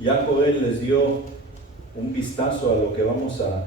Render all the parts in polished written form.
Ya Joel les dio un vistazo a lo que vamos a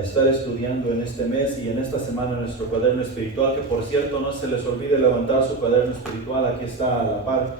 estar estudiando en este mes y en esta semana en nuestro cuaderno espiritual, que por cierto no se les olvide levantar su cuaderno espiritual. Aquí está a la par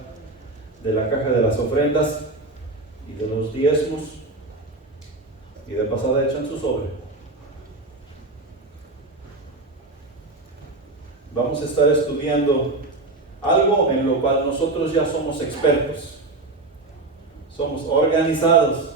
de la caja de las ofrendas y de los diezmos, y de pasada echan su sobre. Vamos a estar estudiando algo en lo cual nosotros ya somos expertos. Somos organizados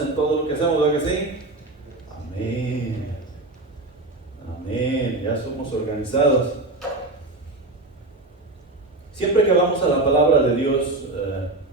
en todo lo que hacemos, ¿verdad que sí? Amén, amén, ya somos organizados. Siempre que vamos a la palabra de Dios,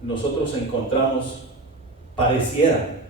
nosotros encontramos, pareciera,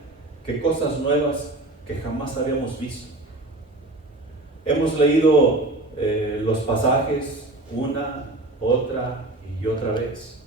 que cosas nuevas que jamás habíamos visto. Hemos leído los pasajes una, otra y otra vez,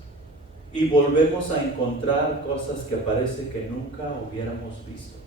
y volvemos a encontrar cosas que parece que nunca hubiéramos visto.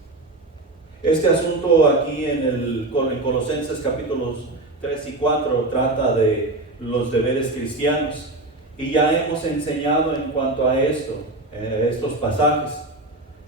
Este asunto aquí en Colosenses capítulos 3 y 4 trata de los deberes cristianos, y ya hemos enseñado en cuanto a estos pasajes.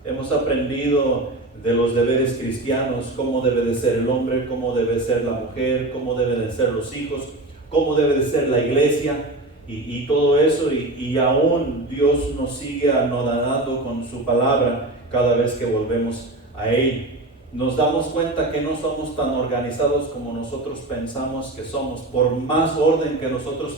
Hemos aprendido de los deberes cristianos, cómo debe de ser el hombre, cómo debe ser la mujer, cómo deben de ser los hijos, cómo debe de ser la iglesia y todo eso, y aún Dios nos sigue anonadando con su palabra cada vez que volvemos a Él. Nos damos cuenta que no somos tan organizados como nosotros pensamos que somos. Por más orden que nosotros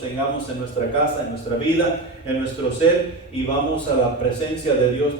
tengamos en nuestra casa, en nuestra vida, en nuestro ser, y vamos a la presencia de Dios,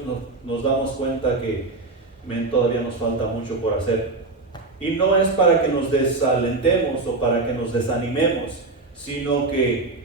nos damos cuenta que todavía nos falta mucho por hacer. Y no es para que nos desalentemos o para que nos desanimemos, sino que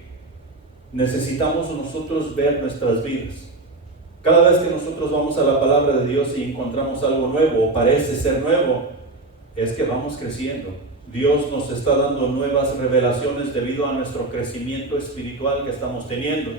necesitamos nosotros ver nuestras vidas. Cada vez que nosotros vamos a la palabra de Dios y encontramos algo nuevo o parece ser nuevo, es que vamos creciendo. Dios nos está dando nuevas revelaciones debido a nuestro crecimiento espiritual que estamos teniendo.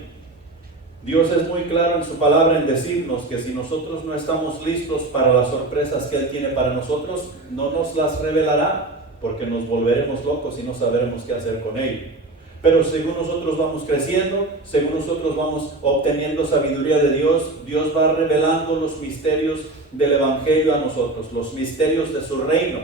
Dios es muy claro en su palabra en decirnos que si nosotros no estamos listos para las sorpresas que Él tiene para nosotros, no nos las revelará, porque nos volveremos locos y no sabremos qué hacer con Él. Pero según nosotros vamos creciendo, según nosotros vamos obteniendo sabiduría de Dios, Dios va revelando los misterios del Evangelio a nosotros, los misterios de su reino,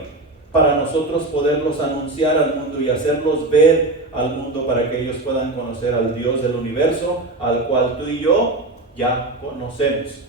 para nosotros poderlos anunciar al mundo y hacerlos ver al mundo, para que ellos puedan conocer al Dios del universo, al cual tú y yo ya conocemos.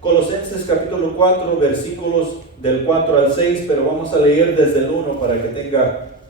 Colosenses capítulo 4, versículos del 4 al 6, pero vamos a leer desde el 1 para que tenga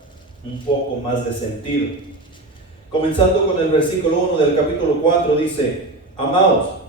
un poco más de sentido. Comenzando con el versículo 1 del capítulo 4, dice: Amados,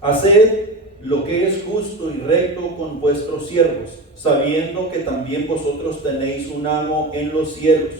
haced lo que es justo y recto con vuestros siervos, sabiendo que también vosotros tenéis un amo en los cielos.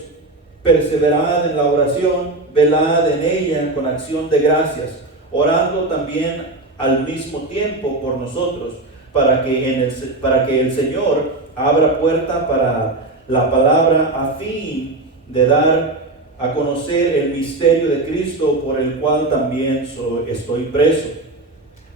Perseverad en la oración, velad en ella con acción de gracias, orando también al mismo tiempo por nosotros, para que el Señor abra puerta para la palabra, a fin de dar a conocer el misterio de Cristo, por el cual también estoy preso,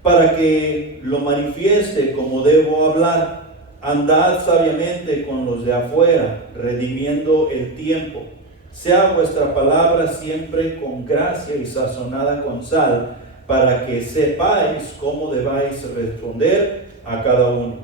para que lo manifieste como debo hablar. Andad sabiamente con los de afuera, redimiendo el tiempo. Sea vuestra palabra siempre con gracia y sazonada con sal, para que sepáis cómo debáis responder a cada uno.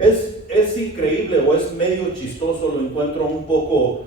Es increíble, o es medio chistoso, lo encuentro un poco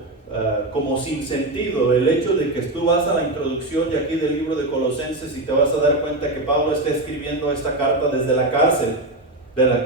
como sin sentido, el hecho de que tú vas a la introducción de aquí del libro de Colosenses y te vas a dar cuenta que Pablo está escribiendo esta carta desde la cárcel,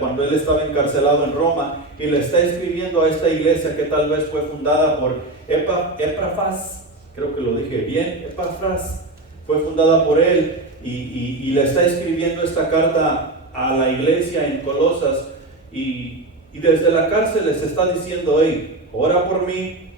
cuando él estaba encarcelado en Roma, y le está escribiendo a esta iglesia que tal vez fue fundada por Epafras, creo que lo dije bien, Epafras, fue fundada por él, y le está escribiendo esta carta a la iglesia en Colosas, y desde la cárcel les está diciendo: hey, ora por mí,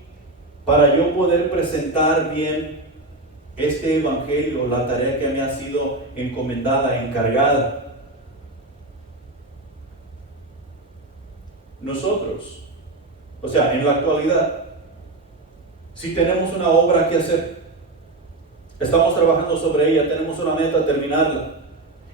para yo poder presentar bien este evangelio, la tarea que me ha sido encomendada, encargada. Nosotros, o sea, en la actualidad, si tenemos una obra que hacer, estamos trabajando sobre ella, tenemos una meta, terminarla,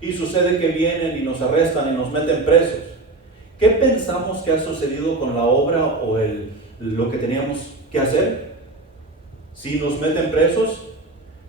y sucede que vienen y nos arrestan y nos meten presos, ¿qué pensamos que ha sucedido con la obra o lo que teníamos que hacer? Si nos meten presos,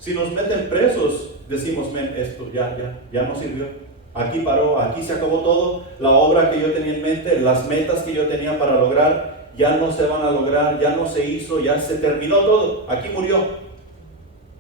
Si nos meten presos, decimos, men, esto ya no sirvió. Aquí paró, aquí se acabó todo. La obra que yo tenía en mente, las metas que yo tenía para lograr, ya no se van a lograr, ya no se hizo, ya se terminó todo. Aquí murió.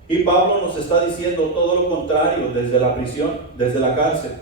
Y Pablo nos está diciendo todo lo contrario desde la prisión, desde la cárcel.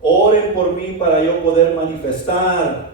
Oren por mí para yo poder manifestar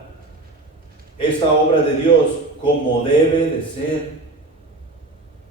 esta obra de Dios como debe de ser.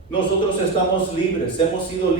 Nosotros estamos libres, hemos sido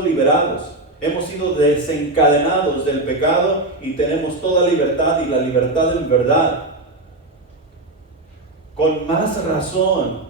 liberados, hemos sido desencadenados del pecado y tenemos toda libertad y la libertad en verdad. Con más razón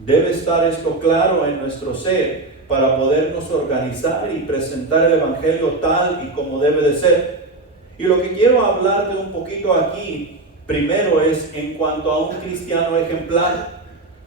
debe estar esto claro en nuestro ser para podernos organizar y presentar el Evangelio tal y como debe de ser. Y lo que quiero hablarte un poquito aquí, primero es en cuanto a un cristiano ejemplar.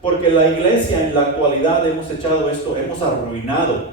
Porque la iglesia en la actualidad hemos echado esto, hemos arruinado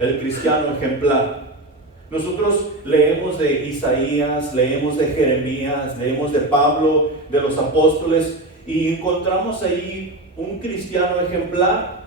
el cristiano ejemplar. Nosotros leemos de Isaías, leemos de Jeremías, leemos de Pablo, de los apóstoles, y encontramos ahí un cristiano ejemplar.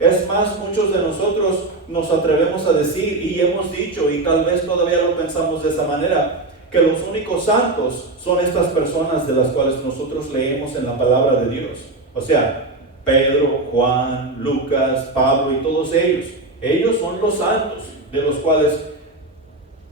Es más, muchos de nosotros nos atrevemos a decir, y hemos dicho, y tal vez todavía lo pensamos de esa manera, que los únicos santos son estas personas de las cuales nosotros leemos en la palabra de Dios. O sea, Pedro, Juan, Lucas, Pablo y todos ellos. Ellos son los santos, de los cuales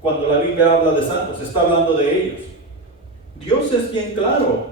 cuando la Biblia habla de santos, está hablando de ellos. Dios es bien claro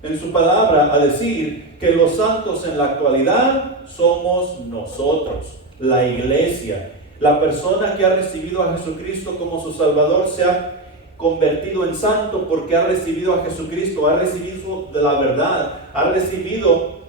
en su palabra a decir que los santos en la actualidad somos nosotros, la iglesia. La persona que ha recibido a Jesucristo como su Salvador se ha convertido en santo porque ha recibido a Jesucristo, ha recibido de la verdad, ha recibido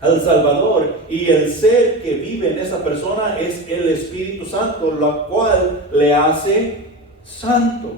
al Salvador, y el ser que vive en esa persona es el Espíritu Santo, lo cual le hace santo.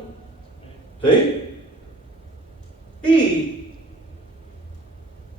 ¿Sí? Y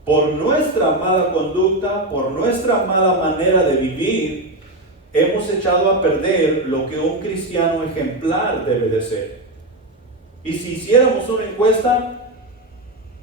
por nuestra mala conducta, por nuestra mala manera de vivir, hemos echado a perder lo que un cristiano ejemplar debe de ser. Y si hiciéramos una encuesta,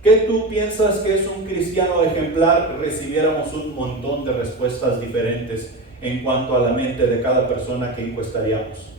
¿qué tú piensas que es un cristiano ejemplar? Recibiéramos un montón de respuestas diferentes en cuanto a la mente de cada persona que encuestaríamos.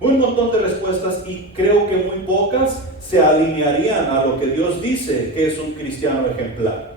Un montón de respuestas, y creo que muy pocas se alinearían a lo que Dios dice que es un cristiano ejemplar.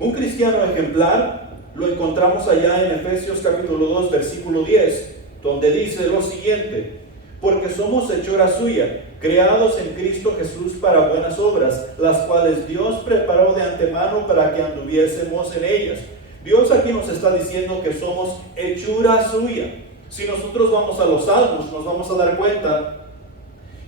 Un cristiano ejemplar lo encontramos allá en Efesios capítulo 2, versículo 10, donde dice lo siguiente: porque somos hechura suya, creados en Cristo Jesús para buenas obras, las cuales Dios preparó de antemano para que anduviésemos en ellas. Dios aquí nos está diciendo que somos hechura suya. Si nosotros vamos a los Salmos, nos vamos a dar cuenta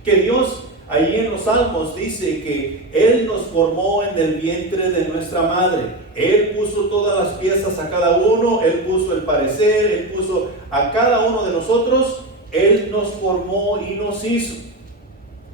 que Dios ahí en los Salmos dice que Él nos formó en el vientre de nuestra madre. Él puso todas las piezas a cada uno, Él puso el parecer, Él puso a cada uno de nosotros. Él nos formó y nos hizo.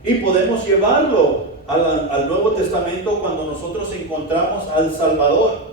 Y podemos llevarlo al Nuevo Testamento cuando nosotros encontramos al Salvador.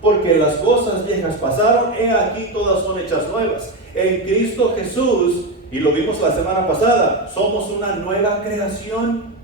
Porque las cosas viejas pasaron, he aquí todas son hechas nuevas. En Cristo Jesús, y lo vimos la semana pasada, somos una nueva creación,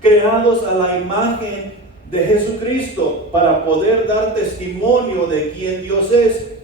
creados a la imagen de Jesucristo para poder dar testimonio de quién Dios es.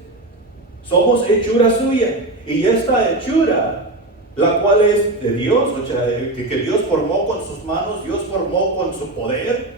Somos hechura suya. Y esta hechura, la cual es de Dios, o sea, que Dios formó con sus manos, Dios formó con su poder,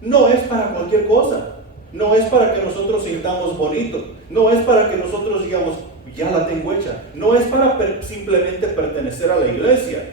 no es para cualquier cosa. No es para que nosotros sintamos bonito. No es para que nosotros digamos, ya la tengo hecha. No es para simplemente pertenecer a la iglesia,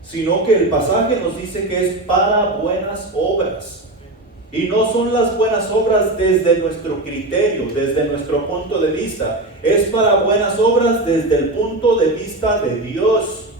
sino que el pasaje nos dice que es para buenas obras. Y no son las buenas obras desde nuestro criterio, desde nuestro punto de vista. Es para buenas obras desde el punto de vista de Dios.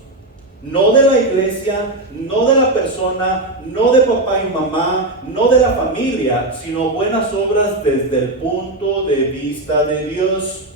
No de la iglesia, no de la persona, no de papá y mamá, no de la familia, sino buenas obras desde el punto de vista de Dios.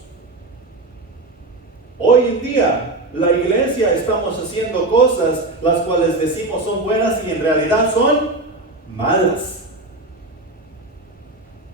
Hoy en día, la iglesia estamos haciendo cosas las cuales decimos son buenas y en realidad son malas.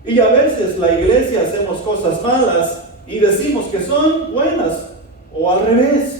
Y a veces la iglesia hacemos cosas malas y decimos que son buenas, o al revés.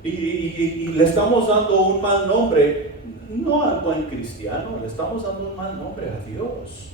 Y le estamos dando un mal nombre, no al buen cristiano, le estamos dando un mal nombre a Dios.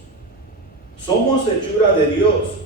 Somos hechura de Dios.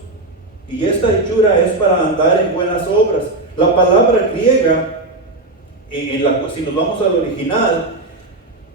Y esta hechura es para andar en buenas obras. La palabra griega, si nos vamos al original,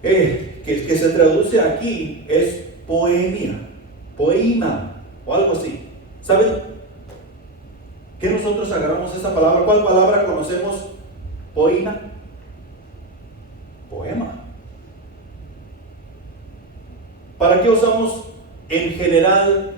que se traduce aquí, es poema, o algo así. ¿Saben qué nosotros agarramos esa palabra? ¿Cuál palabra conocemos? Poema. ¿Para qué usamos en general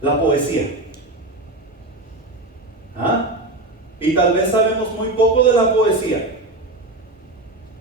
la poesía? Y tal vez sabemos muy poco de la poesía,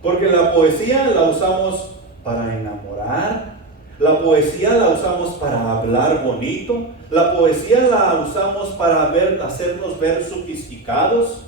porque la poesía la usamos para enamorar, la poesía la usamos para hablar bonito, la poesía la usamos para hacernos ver sofisticados.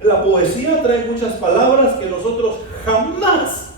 La poesía trae muchas palabras que nosotros jamás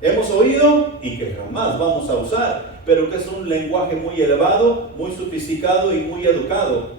hemos oído y que jamás vamos a usar, pero que es un lenguaje muy elevado, muy sofisticado y muy educado.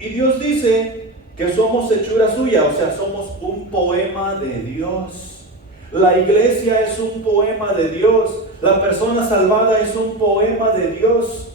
Y Dios dice que somos hechura suya, o sea, somos un poema de Dios. La iglesia es un poema de Dios. La persona salvada es un poema de Dios.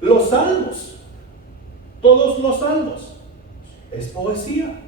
Los salmos, todos los salmos, es poesía.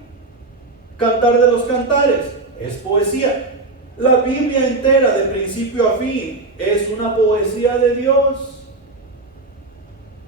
Cantar de los cantares es poesía. La Biblia entera, de principio a fin, es una poesía de Dios.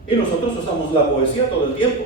Y nosotros usamos la poesía todo el tiempo.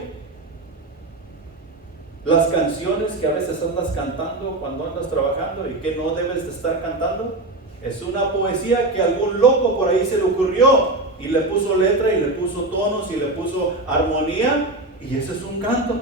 Las canciones que a veces andas cantando cuando andas trabajando y que no debes de estar cantando, es una poesía que algún loco por ahí se le ocurrió y le puso letra y le puso tonos y le puso armonía, y ese es un canto.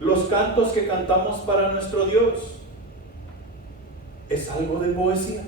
Los cantos que cantamos para nuestro Dios es algo de poesía.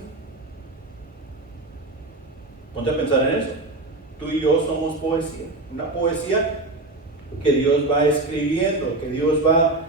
Ponte a pensar en eso. Tú y yo somos poesía. Una poesía que Dios va escribiendo, que Dios va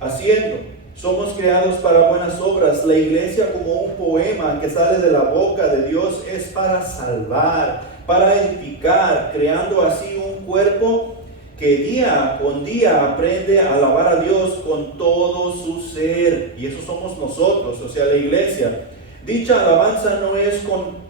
haciendo. Somos creados para buenas obras. La iglesia, como un poema que sale de la boca de Dios, es para salvar, para edificar, creando así un cuerpo que día con día aprende a alabar a Dios con todo su ser. Y eso somos nosotros, o sea, la iglesia. Dicha alabanza no es con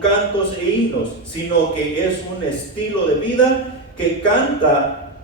cantos e himnos, sino que es un estilo de vida que canta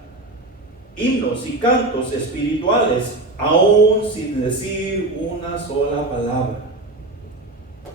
himnos y cantos espirituales, aún sin decir una sola palabra.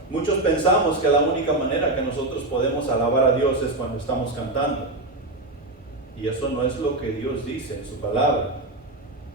Muchos pensamos que la única manera que nosotros podemos alabar a Dios es cuando estamos cantando. Y eso no es lo que Dios dice en su palabra.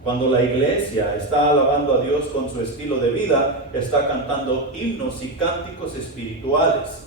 Cuando la iglesia está alabando a Dios con su estilo de vida, está cantando himnos y cánticos espirituales,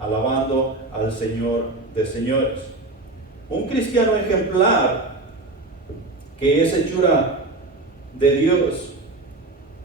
alabando al Señor de señores. Un cristiano ejemplar que es hechura de Dios,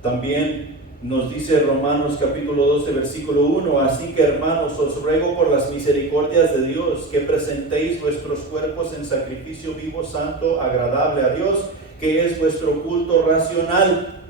también nos dice Romanos capítulo 12 versículo 1: así que, hermanos, os ruego por las misericordias de Dios que presentéis vuestros cuerpos en sacrificio vivo, santo, agradable a Dios, que es vuestro culto racional.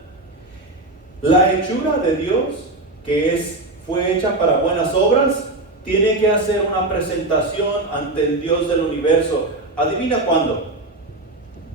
La hechura de Dios, que fue hecha para buenas obras, tiene que hacer una presentación ante el Dios del universo. ¿Adivina cuándo?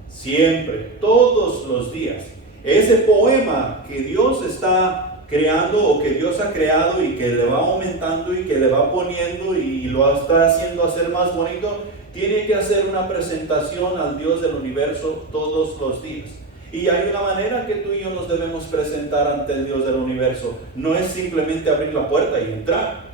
Siempre, todos los días. Ese poema que Dios está creando, o que Dios ha creado y que le va aumentando y que le va poniendo y lo está haciendo hacer más bonito, tiene que hacer una presentación al Dios del universo todos los días. Y hay una manera que tú y yo nos debemos presentar ante el Dios del universo. No es simplemente abrir la puerta y entrar.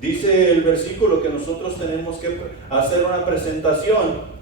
Dice el versículo que nosotros tenemos que hacer una presentación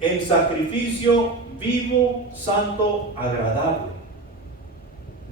en sacrificio vivo, santo, agradable.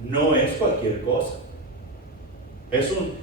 No es cualquier cosa. Es un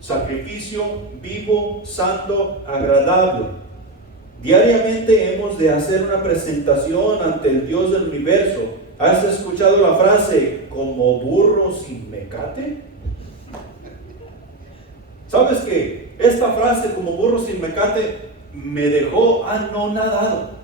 sacrificio vivo, santo, agradable. Diariamente hemos de hacer una presentación ante el Dios del universo. ¿Has escuchado la frase como burro sin mecate? ¿Sabes qué? Esta frase como burro sin mecate me dejó anonadado.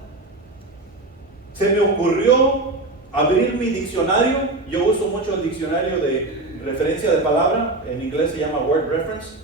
Se me ocurrió abrir mi diccionario. Yo uso mucho el diccionario de referencia de palabra, en inglés se llama Word Reference,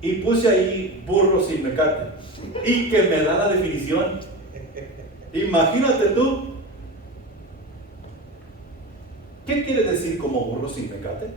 y puse ahí burro sin mecate, y que me da la definición. Imagínate tú. ¿Qué quiere decir como burro sin mecate?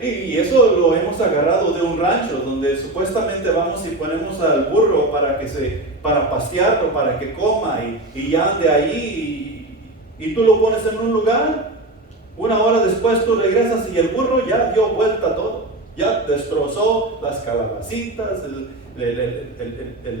Y eso lo hemos agarrado de un rancho donde supuestamente vamos y ponemos al burro para pastearlo, para que coma y ya ande ahí y tú lo pones en un lugar. Una hora después tú regresas y el burro ya dio vuelta a todo, ya destrozó las calabacitas,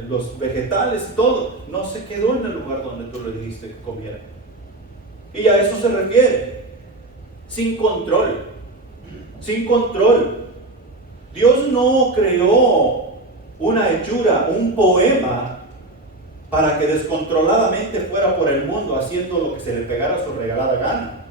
los vegetales, todo. No se quedó en el lugar donde tú le dijiste que comiera. Y a eso se refiere, sin control. Sin control. Dios no creó una hechura, un poema, para que descontroladamente fuera por el mundo haciendo lo que se le pegara a su regalada gana,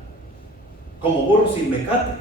como burro sin mecate.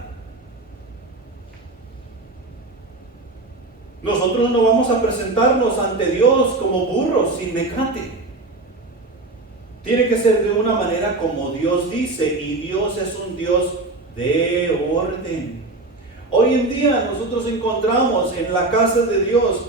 Nosotros no vamos a presentarnos ante Dios como burros sin mecate. Tiene que ser de una manera como Dios dice, y Dios es un Dios de orden. Hoy en día nosotros encontramos en la casa de Dios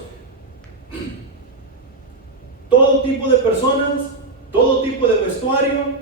todo tipo de personas, todo tipo de vestuario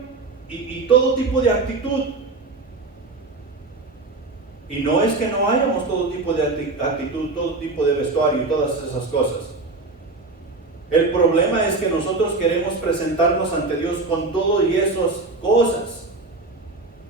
y todo tipo de actitud. Y no es que no hayamos todo tipo de actitud, todo tipo de vestuario y todas esas cosas. El problema es que nosotros queremos presentarnos ante Dios con todo y esas cosas,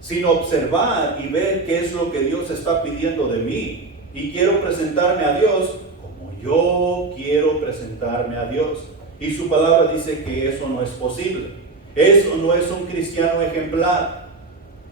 sin observar y ver qué es lo que Dios está pidiendo de mí. Y quiero presentarme a Dios como yo quiero presentarme a Dios. Y su palabra dice que eso no es posible. Eso no es un cristiano ejemplar.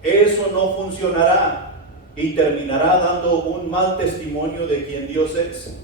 Eso no funcionará y terminará dando un mal testimonio de quién Dios es.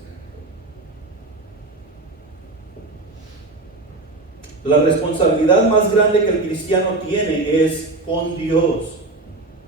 La responsabilidad más grande que el cristiano tiene es con Dios.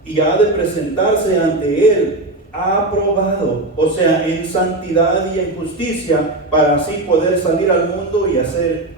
Y ha de presentarse ante Él aprobado, o sea, en santidad y en justicia, para así poder salir al mundo y hacer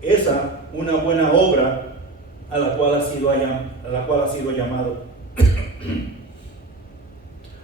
esa una buena obra a la cual ha sido llamado.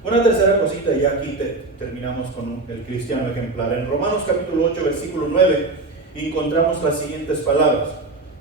Una tercera cosita, y aquí terminamos con el cristiano ejemplar. En Romanos capítulo 8, versículo 9, encontramos las siguientes palabras,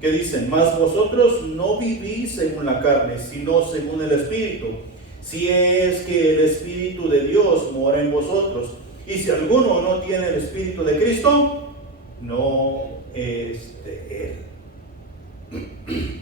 que dicen: mas vosotros no vivís según la carne, sino según el Espíritu, si es que el Espíritu de Dios mora en vosotros. Y si alguno no tiene el Espíritu de Cristo, no es de Él.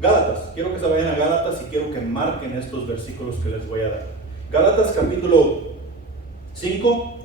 Gálatas, quiero que se vayan a Gálatas y quiero que marquen estos versículos que les voy a dar. Gálatas capítulo 5.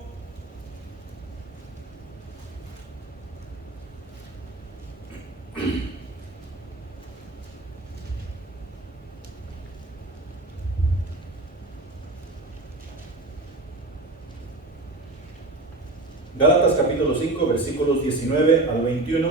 Gálatas capítulo 5, versículos 19 al 21,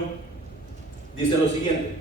dice lo siguiente: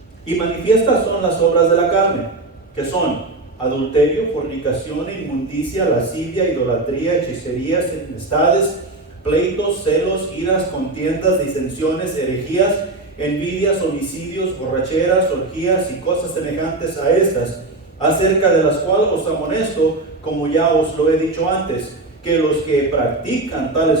y manifiestas son las obras de la carne, que son adulterio, fornicación, inmundicia, lascivia, idolatría, hechicerías, enemistades, pleitos, celos, iras, contiendas, disensiones, herejías, envidias, homicidios, borracheras, orgías y cosas semejantes a estas, acerca de las cuales os amonesto, como ya os lo he dicho antes, que los que practican tales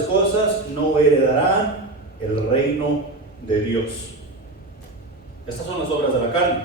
cosas no heredarán el reino de Dios. Estas son las obras de la carne.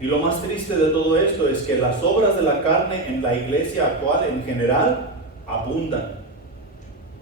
Y lo más triste de todo esto es que las obras de la carne en la iglesia actual en general abundan.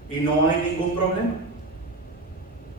Y no hay ningún problema.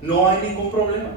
No hay ningún problema.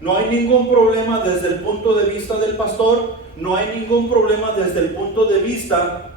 No hay ningún problema desde el punto de vista del pastor. No hay ningún problema desde el punto de vista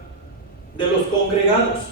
de los congregados.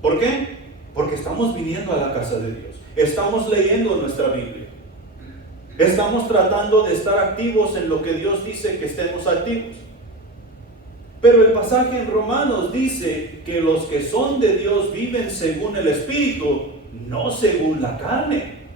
¿Por qué? Porque estamos viniendo a la casa de Dios. Estamos leyendo nuestra Biblia. Estamos tratando de estar activos en lo que Dios dice que estemos activos. Pero el pasaje en Romanos dice que los que son de Dios viven según el Espíritu, no según la carne.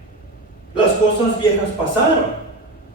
Las cosas viejas pasaron.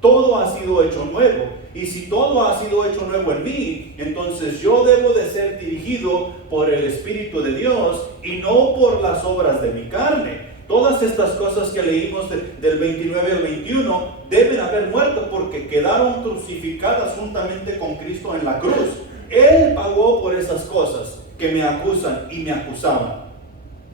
Todo ha sido hecho nuevo. Y si todo ha sido hecho nuevo en mí, entonces yo debo de ser dirigido por el Espíritu de Dios y no por las obras de mi carne. Todas estas cosas que leímos del 29 al 21 deben haber muerto porque quedaron crucificadas juntamente con Cristo en la cruz. Él pagó por esas cosas que me acusan y me acusaban.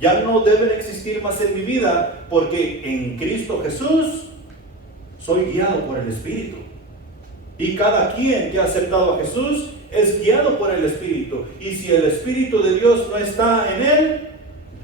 ya no deben existir más en mi vida, porque en Cristo Jesús soy guiado por el Espíritu. Y cada quien que ha aceptado a Jesús es guiado por el Espíritu. Y si el Espíritu de Dios no está en él,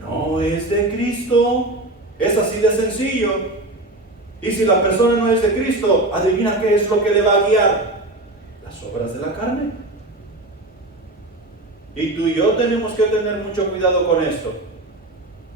no es de Cristo. Es así de sencillo. Y si la persona no es de Cristo, adivina qué es lo que le va a guiar: las obras de la carne. Y tú y yo tenemos que tener mucho cuidado con esto,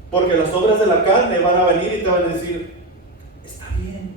porque las obras de la carne van a venir y te van a decir: está bien,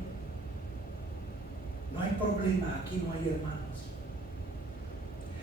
no hay problema, aquí no hay hermanos,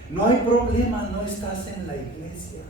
no hay problema, no estás en la iglesia,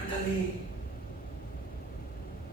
ándale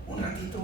un ratito.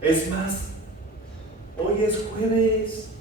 Es más, hoy es jueves,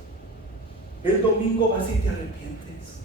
el domingo vas y te arrepientes.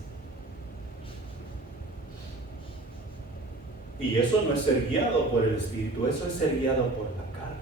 Y eso no es ser guiado por el Espíritu, eso es ser guiado por la carne.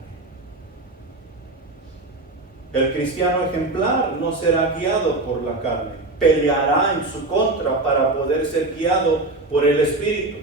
El cristiano ejemplar no será guiado por la carne, peleará en su contra para poder ser guiado por el Espíritu.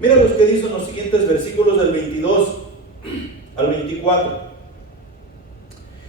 Mira lo que dicen los siguientes versículos del 22 al 24.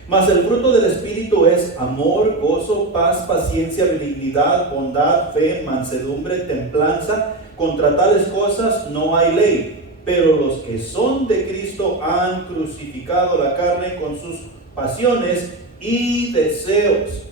Mas el fruto del Espíritu es amor, gozo, paz, paciencia, benignidad, bondad, fe, mansedumbre, templanza. Contra tales cosas no hay ley. Pero los que son de Cristo han crucificado la carne con sus pasiones y deseos.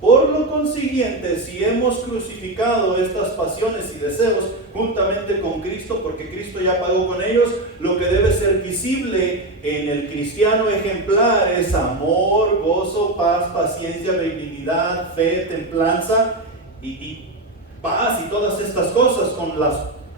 Por lo consiguiente, si hemos crucificado estas pasiones y deseos juntamente con Cristo, porque Cristo ya pagó con ellos, lo que debe ser visible en el cristiano ejemplar es amor, gozo, paz, paciencia, benignidad, fe, templanza y paz, y todas estas cosas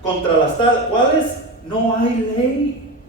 contra las cuales no hay ley.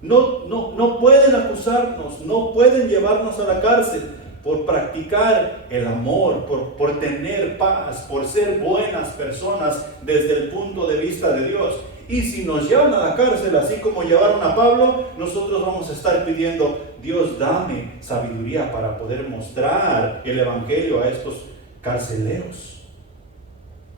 No pueden acusarnos, no pueden llevarnos a la cárcel por practicar el amor, por tener paz, por ser buenas personas desde el punto de vista de Dios. Y si nos llevan a la cárcel, así como llevaron a Pablo, nosotros vamos a estar pidiendo: Dios, dame sabiduría para poder mostrar el evangelio a estos carceleros.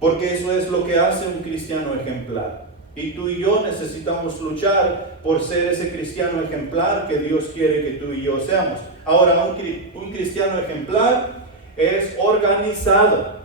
Porque eso es lo que hace un cristiano ejemplar. Y tú y yo necesitamos luchar por ser ese cristiano ejemplar que Dios quiere que tú y yo seamos. Ahora, un cristiano ejemplar es organizado.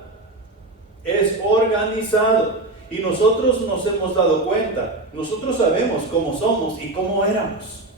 Es organizado. Y nosotros nos hemos dado cuenta. Nosotros sabemos cómo somos y cómo éramos.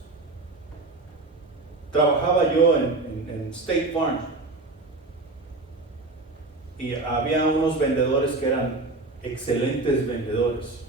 Trabajaba yo en State Farm. Y había unos vendedores que eran excelentes vendedores.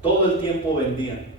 Todo el tiempo vendían,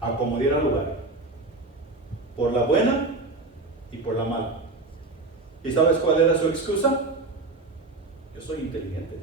a como diera lugar, por la buena y por la mala. ¿Y sabes cuál era su excusa? Yo soy inteligente.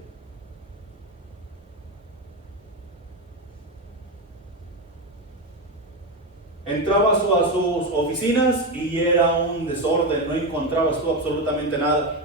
Entrabas tú a sus oficinas y era un desorden, no encontrabas tú absolutamente nada.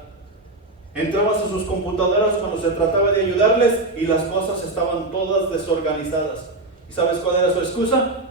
Entrabas a sus computadoras cuando se trataba de ayudarles y las cosas estaban todas desorganizadas. ¿Y sabes cuál era su excusa?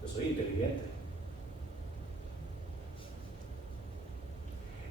Yo soy inteligente.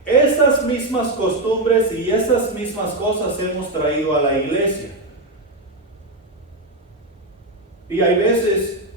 Esas mismas costumbres y esas mismas cosas hemos traído a la iglesia. Y hay veces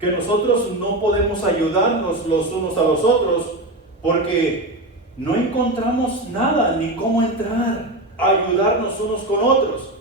que nosotros no podemos ayudarnos los unos a los otros porque no encontramos nada ni cómo entrar a ayudarnos unos con otros.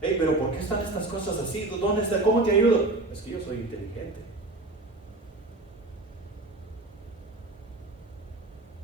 Hey, pero ¿por qué están estas cosas así? ¿Dónde está? ¿Cómo te ayudo? Es que yo soy inteligente.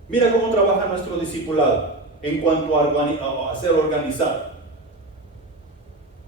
Mira cómo trabaja nuestro discipulado en cuanto a ser organizado.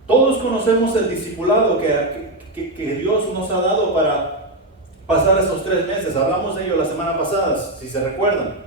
Todos conocemos el discipulado que Dios nos ha dado para pasar esos 3 meses. Hablamos de ello la semana pasada, si se recuerdan.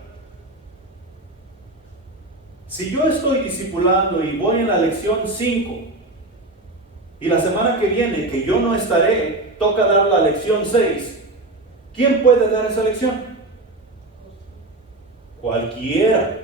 Si yo estoy discipulando y voy en la lección 5 y la semana que viene, que yo no estaré, toca dar la lección 6, ¿quién puede dar esa lección? Cualquiera.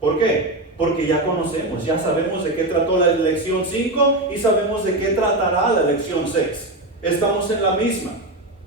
¿Por qué? Porque ya conocemos, ya sabemos de qué trató la lección 5 y sabemos de qué tratará la lección 6. Estamos en la misma.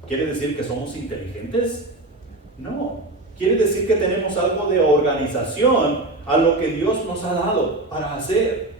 ¿Quiere decir que somos inteligentes? No. Quiere decir que tenemos algo de organización a lo que Dios nos ha dado para hacer.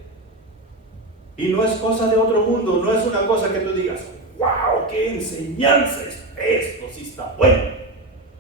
Y no es cosa de otro mundo, no es una cosa que tú digas, wow, qué enseñanza es esto, sí está bueno.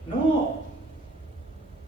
No,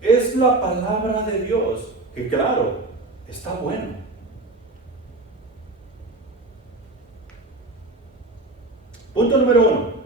es la palabra de Dios, que claro, está bueno. Punto número 1.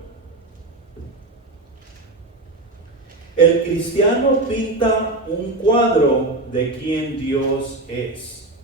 El cristiano pinta un cuadro de quién Dios es.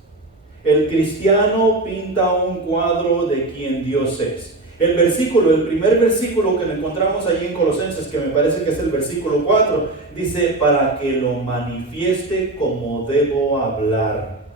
El cristiano pinta un cuadro de quién Dios es. El primer versículo que lo encontramos allí en Colosenses, que me parece que es el versículo 4, dice, para que lo manifieste como debo hablar.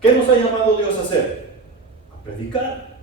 ¿Qué nos ha llamado Dios a hacer? A predicar.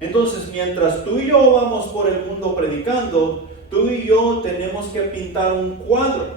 Entonces, mientras tú y yo vamos por el mundo predicando, tú y yo tenemos que pintar un cuadro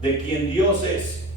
de quién Dios es.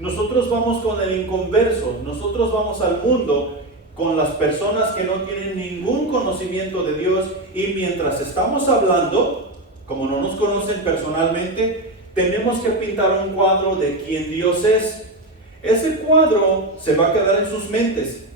Nosotros vamos con el inconverso, nosotros vamos al mundo con las personas que no tienen ningún conocimiento de Dios, y mientras estamos hablando, como no nos conocen personalmente, tenemos que pintar un cuadro de quién Dios es. Ese cuadro se va a quedar en sus mentes,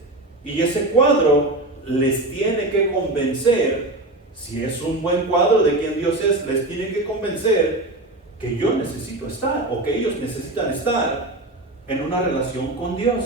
y ese cuadro les tiene que convencer. Si es un buen cuadro de quién Dios es, les tiene que convencer que yo necesito estar, o que ellos necesitan estar en una relación con Dios.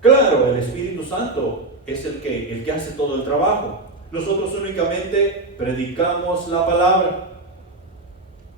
Claro, el Espíritu Santo es el que hace todo el trabajo. Nosotros únicamente predicamos la palabra.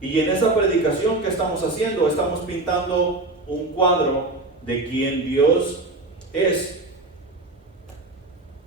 Y en esa predicación que estamos haciendo, estamos pintando un cuadro de quién Dios es.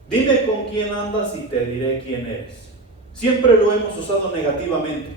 Dime con quién andas y te diré quién eres. Siempre lo hemos usado negativamente.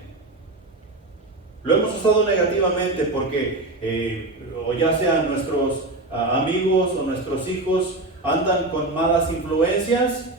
Lo hemos usado negativamente porque, o ya sean nuestros amigos o nuestros hijos andan con malas influencias,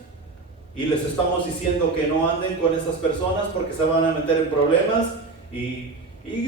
y les estamos diciendo que no anden con esas personas porque se van a meter en problemas. ¿Y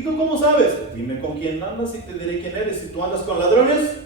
tú cómo sabes? Dime con quién andas y te diré quién eres. Si tú andas con ladrones,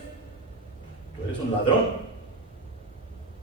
tú eres un ladrón.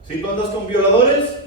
Si tú andas con violadores,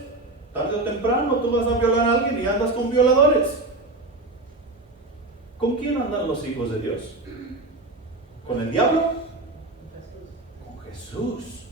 tarde o temprano tú vas a violar a alguien y andas con violadores. ¿Con quién andan los hijos de Dios? ¿Con el diablo? Con Jesús.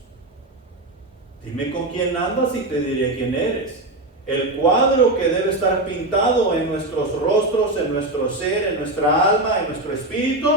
Dime con quién andas y te diré quién eres. El cuadro que debe estar pintado en nuestros rostros, en nuestro ser, en nuestra alma, en nuestro espíritu,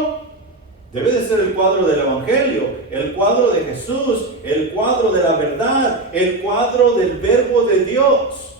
debe de ser el cuadro del Evangelio, el cuadro de Jesús, el cuadro de la verdad, el cuadro del verbo de Dios,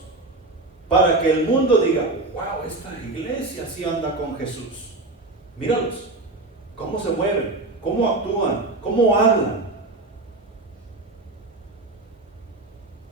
para que el mundo diga, wow, esta iglesia sí anda con Jesús. Míralos, cómo se mueven, cómo actúan, cómo hablan.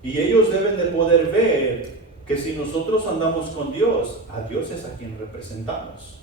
Y ellos deben de poder ver que si nosotros andamos con Dios, a Dios es a quien representamos.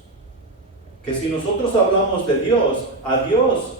Que si nosotros hablamos de Dios, a Dios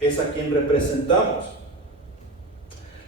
es a quien representamos.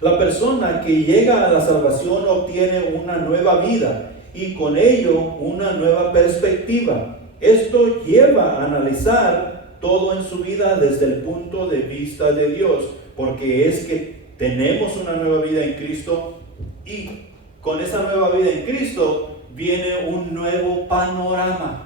La persona que llega a la salvación obtiene una nueva vida y con ello una nueva perspectiva. Esto lleva a analizar todo en su vida desde el punto de vista de Dios, porque es que tenemos una nueva vida en Cristo, y con esa nueva vida en Cristo viene un nuevo panorama.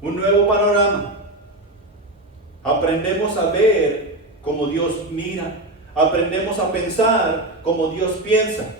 Un nuevo panorama. Aprendemos a ver como Dios mira. Aprendemos a pensar como Dios piensa.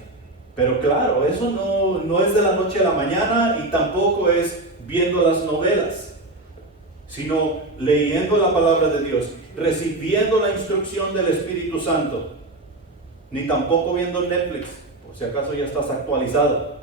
Pero claro, eso no es de la noche a la mañana, y tampoco es viendo las novelas, sino leyendo la palabra de Dios, recibiendo la instrucción del Espíritu Santo. Ni tampoco viendo Netflix, por si acaso ya estás actualizado.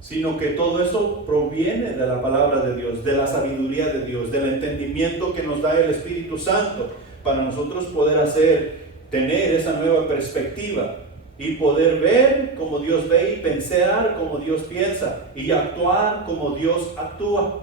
Sino que todo eso proviene de la palabra de Dios, de la sabiduría de Dios, del entendimiento que nos da el Espíritu Santo, para nosotros poder tener esa nueva perspectiva y poder ver como Dios ve y pensar como Dios piensa y actuar como Dios actúa.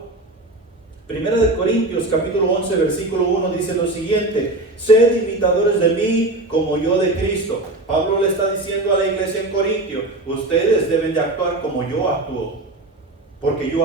Primera de Corintios capítulo 11 versículo 1 dice lo siguiente: sed imitadores de mí como yo de Cristo. Pablo le está diciendo a la iglesia en Corintio, ustedes deben de actuar como yo actúo, porque yo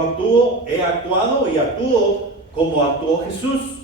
he actuado y actúo como actuó Jesús.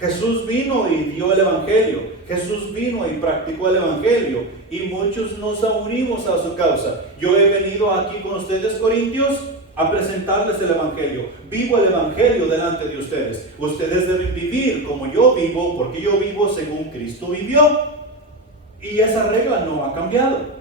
Jesús vino y dio el Evangelio. Jesús vino y practicó el Evangelio. Y muchos nos unimos a su causa. Yo he venido aquí con ustedes, Corintios, a presentarles el Evangelio. Vivo el Evangelio delante de ustedes. Ustedes deben vivir como yo vivo, porque yo vivo según Cristo vivió. Y esa regla no ha cambiado.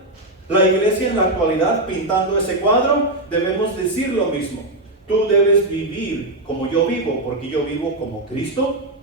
La iglesia en la actualidad, pintando ese cuadro, debemos decir lo mismo. Tú debes vivir como yo vivo, porque yo vivo como Cristo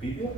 vivió.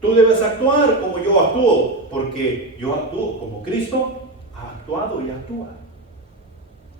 Tú debes actuar como yo actúo, porque yo actúo como Cristo ha actuado y actúa.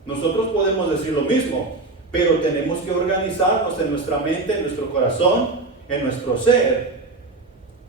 Nosotros podemos decir lo mismo, pero tenemos que organizarnos en nuestra mente, en nuestro corazón, en nuestro ser,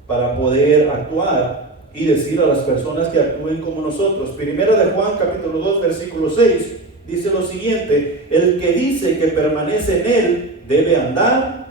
para poder actuar y decir a las personas que actúen como nosotros. Primera de Juan, capítulo 2, versículo 6, dice lo siguiente: el que dice que permanece en él debe andar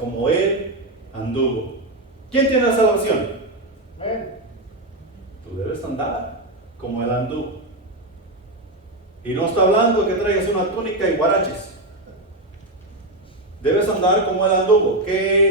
como él anduvo. ¿Quién tiene la salvación? Tú debes andar como él anduvo. Y no está hablando de que traigas una túnica y guaraches. Debes andar como él anduvo.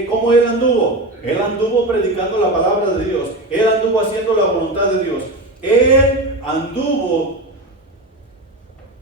¿Cómo él anduvo? Él anduvo predicando la palabra de Dios. Él anduvo haciendo la voluntad de Dios. Él anduvo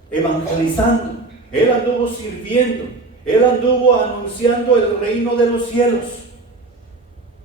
evangelizando. Él anduvo sirviendo. Él anduvo anunciando el reino de los cielos.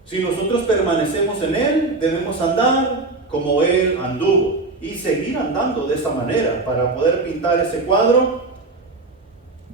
Si nosotros permanecemos en Él, debemos andar como Él anduvo y seguir andando de esa manera para poder pintar ese cuadro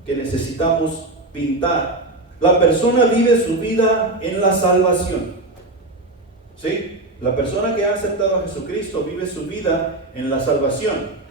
que necesitamos pintar. La persona vive su vida en la salvación. ¿Sí? La persona que ha aceptado a Jesucristo vive su vida en la salvación.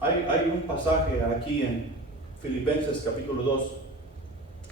Hay un pasaje aquí en Filipenses capítulo 2,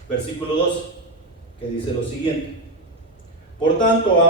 versículo 2, que dice lo siguiente: Por tanto,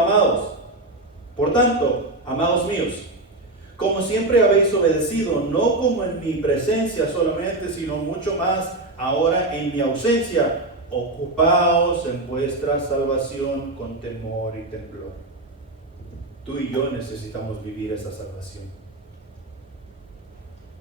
amados míos, como siempre habéis obedecido, no como en mi presencia solamente, sino mucho más ahora en mi ausencia, ocupaos en vuestra salvación con temor y temblor. Tú y yo necesitamos vivir esa salvación.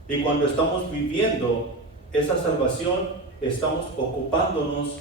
Y cuando estamos viviendo esa salvación, estamos ocupándonos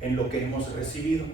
en lo que hemos recibido.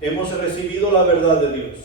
Hemos recibido la verdad de Dios.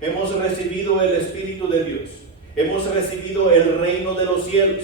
Hemos recibido el Espíritu de Dios. Hemos recibido el reino de los cielos.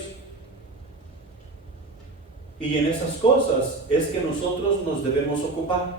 Y en esas cosas es que nosotros nos debemos ocupar.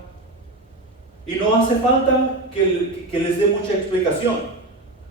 Y no hace falta que les dé mucha explicación.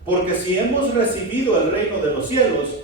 Porque si hemos recibido el reino de los cielos,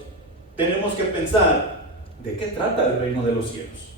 tenemos que pensar, ¿de qué trata el reino de los cielos?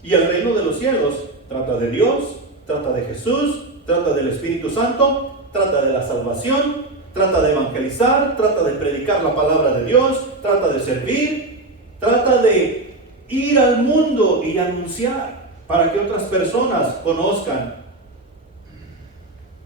Y el reino de los cielos trata de Dios, trata de Jesús, trata del Espíritu Santo, trata de la salvación, trata de evangelizar, trata de predicar la palabra de Dios, trata de servir, trata de ir al mundo y anunciar para que otras personas conozcan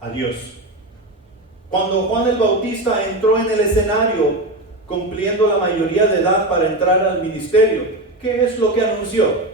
a Dios. Cuando Juan el Bautista entró en el escenario, cumpliendo la mayoría de edad para entrar al ministerio, ¿qué es lo que anunció?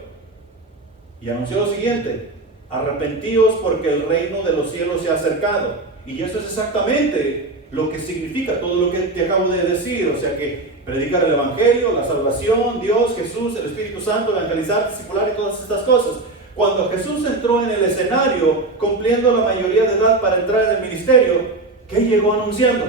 Y anunció lo siguiente: arrepentíos porque el reino de los cielos se ha acercado. Y eso es exactamente lo que significa todo lo que te acabo de decir. O sea que predicar el Evangelio, la salvación, Dios, Jesús, el Espíritu Santo, evangelizar, discipular y todas estas cosas. Cuando Jesús entró en el escenario, cumpliendo la mayoría de edad para entrar en el ministerio, ¿qué llegó anunciando?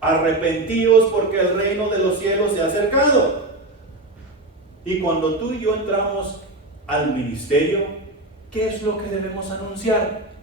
Arrepentíos porque el reino de los cielos se ha acercado. Y cuando tú y yo entramos al ministerio, ¿qué es lo que debemos anunciar?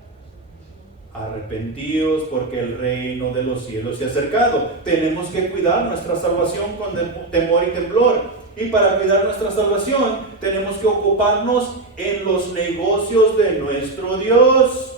Arrepentíos porque el reino de los cielos se ha acercado. Tenemos que cuidar nuestra salvación con temor y temblor. Y para cuidar nuestra salvación tenemos que ocuparnos en los negocios de nuestro Dios.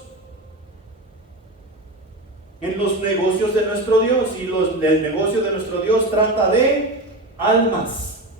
En los negocios de nuestro Dios. Y el negocio de nuestro Dios trata de almas.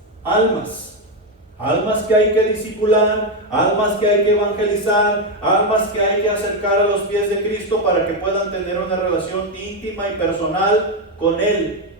Almas que hay que discipular, almas que hay que evangelizar, almas que hay que acercar a los pies de Cristo para que puedan tener una relación íntima y personal con Él.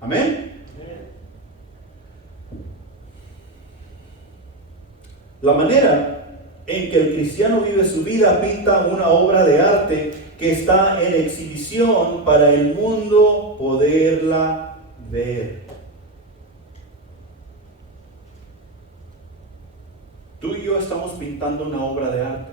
Amén. La manera en que el cristiano vive su vida pinta una obra de arte que está en exhibición para el mundo poderla ver. Tú y yo estamos pintando una obra de arte.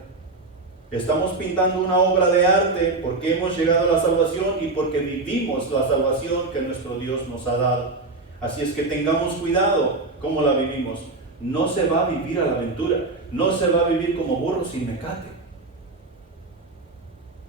Estamos pintando una obra de arte porque hemos llegado a la salvación y porque vivimos la salvación que nuestro Dios nos ha dado. Así es que tengamos cuidado cómo la vivimos. No se va a vivir a la aventura, no se va a vivir como burro sin mecate,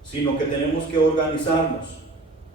sino que tenemos que organizarnos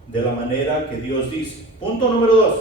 de la manera que Dios dice. Punto número 2.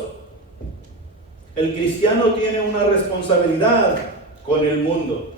El cristiano tiene una responsabilidad con el mundo.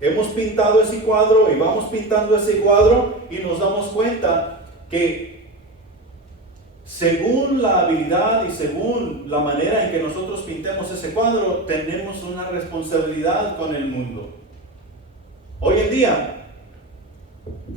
Hemos pintado ese cuadro y vamos pintando ese cuadro y nos damos cuenta que según la habilidad y según la manera en que nosotros pintemos ese cuadro, tenemos una responsabilidad con el mundo. Hoy en día,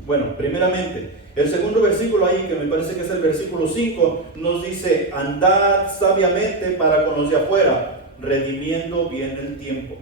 bueno, primeramente, el segundo versículo ahí, que me parece que es el versículo 5, nos dice: andad sabiamente para con los de afuera, redimiendo bien el tiempo.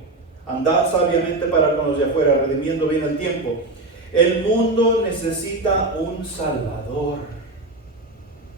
Andad sabiamente para con los de afuera, redimiendo bien el tiempo. El mundo necesita un Salvador.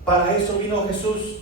Para eso vino Jesús.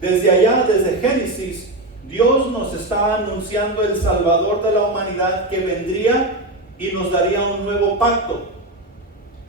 Desde allá, desde Génesis, Dios nos está anunciando el Salvador de la humanidad que vendría y nos daría un nuevo pacto,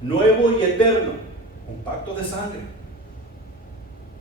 nuevo y eterno, un pacto de sangre.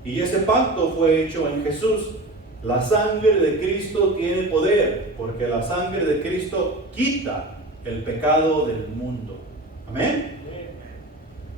Y ese pacto fue hecho en Jesús. La sangre de Cristo tiene poder, porque la sangre de Cristo quita el pecado del mundo. ¿Amén?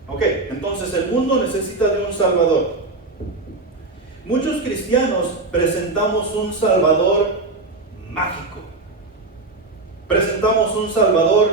Ok, entonces el mundo necesita de un Salvador. Muchos cristianos presentamos un Salvador mágico. Presentamos un Salvador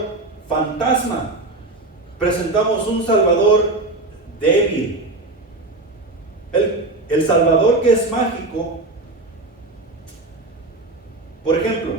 fantasma. Presentamos un Salvador débil. El Salvador que es mágico, por ejemplo,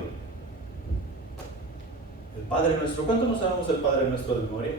el Padre Nuestro. ¿Cuánto nos sabemos el Padre Nuestro de memoria?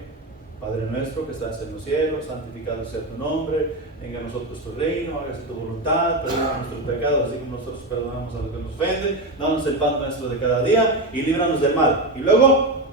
Padre nuestro que estás en los cielos, santificado sea tu nombre, venga a nosotros tu reino, hágase tu voluntad, perdona nuestros pecados, así como nosotros perdonamos a los que nos ofenden, danos el pan nuestro de cada día y líbranos del mal. Y luego,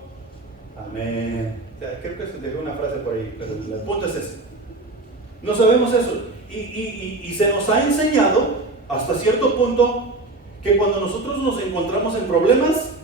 amén. Creo que se dejó una frase por ahí, pero el punto es ese. No sabemos eso. Y se nos ha enseñado hasta cierto punto que cuando nosotros nos encontramos en problemas,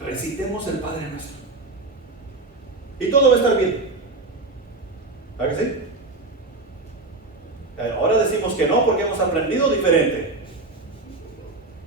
recitemos el Padre Nuestro y todo va a estar bien. ¿Verdad que sí? Ahora decimos que no porque hemos aprendido diferente,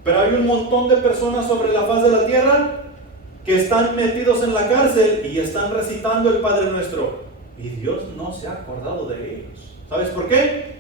pero hay un montón de personas sobre la faz de la tierra que están metidos en la cárcel y están recitando el Padre Nuestro y Dios no se ha acordado de ellos. ¿Sabes por qué?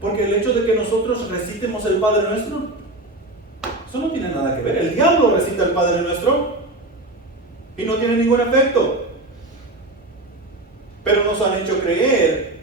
Porque el hecho de que nosotros recitemos el Padre Nuestro, eso no tiene nada que ver. El diablo recita el Padre Nuestro y no tiene ningún efecto. Pero nos han hecho creer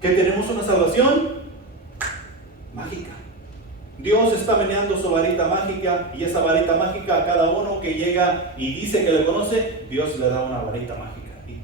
que tenemos una salvación mágica. Dios está meneando su varita mágica y esa varita mágica a cada uno que llega y dice que le conoce, Dios le da una varita mágica. Y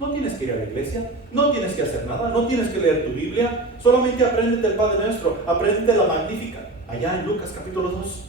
no tienes que ir a la iglesia, no tienes que hacer nada, no tienes que leer tu Biblia, solamente apréndete el Padre Nuestro, apréndete la Magnífica, allá en Lucas capítulo 2.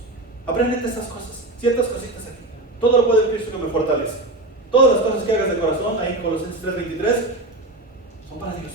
Apréndete esas cosas, ciertas cositas aquí. Todo lo puede en Cristo que me fortalece. Todas las cosas que hagas de corazón, ahí en Colosenses 3:23, son para Dios.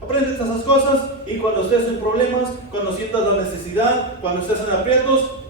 Apréndete esas cosas y cuando estés en problemas, cuando sientas la necesidad, cuando estés en aprietos,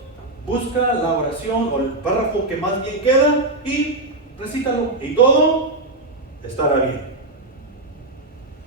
busca la oración o el párrafo que más bien queda y recítalo y todo estará bien.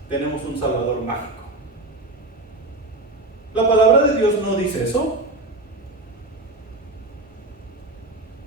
Tenemos un Salvador mágico. La palabra de Dios no dice eso.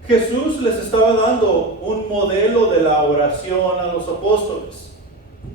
Jesús les estaba dando un modelo de la oración a los apóstoles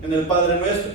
en el Padre Nuestro.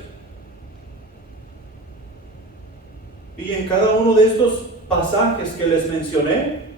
Y en cada uno de estos pasajes que les mencioné,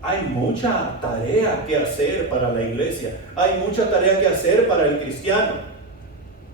hay mucha tarea que hacer para la iglesia. Hay mucha tarea que hacer para el cristiano.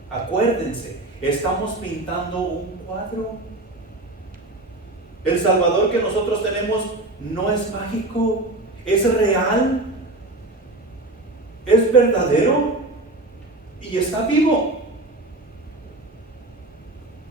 Acuérdense, estamos pintando un cuadro. El Salvador que nosotros tenemos no es mágico. Es real, es verdadero y está vivo.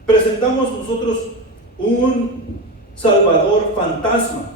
Presentamos nosotros un Salvador fantasma.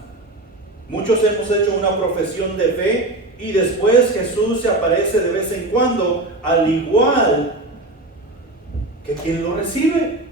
Muchos hemos hecho una profesión de fe y después Jesús se aparece de vez en cuando, al igual que quien lo recibe.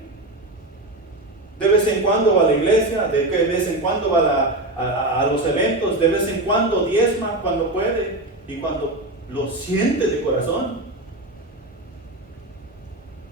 De vez en cuando va a la iglesia, de vez en cuando va a los eventos, de vez en cuando diezma cuando puede y cuando lo siente de corazón.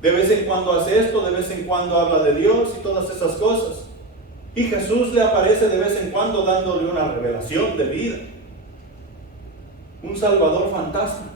De vez en cuando hace esto, de vez en cuando habla de Dios y todas esas cosas. Y Jesús le aparece de vez en cuando dándole una revelación de vida. Un Salvador fantasma.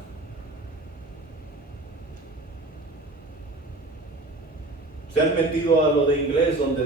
Se han metido a lo de inglés, donde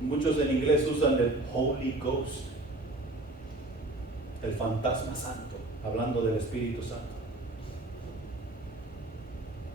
muchos en inglés usan el Holy Ghost, el fantasma santo, hablando del Espíritu Santo.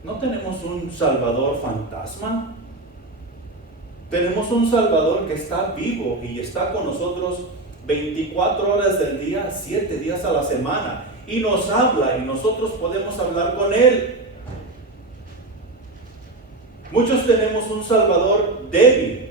¿No tenemos un Salvador fantasma? Tenemos un Salvador que está vivo y está con nosotros 24 horas del día, 7 días a la semana, y nos habla y nosotros podemos hablar con Él. Muchos tenemos un Salvador débil,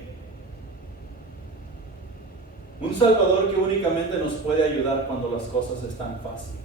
un Salvador que únicamente nos puede ayudar cuando las cosas están fáciles.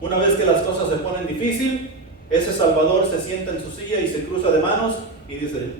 Una vez que las cosas se ponen difíciles, ese Salvador se sienta en su silla y se cruza de manos y dice: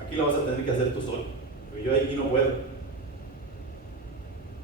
aquí lo vas a tener que hacer tú solo, yo aquí no puedo.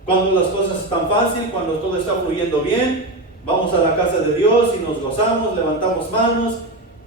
Cuando las cosas están fáciles, cuando todo está fluyendo bien, vamos a la casa de Dios y nos gozamos, levantamos manos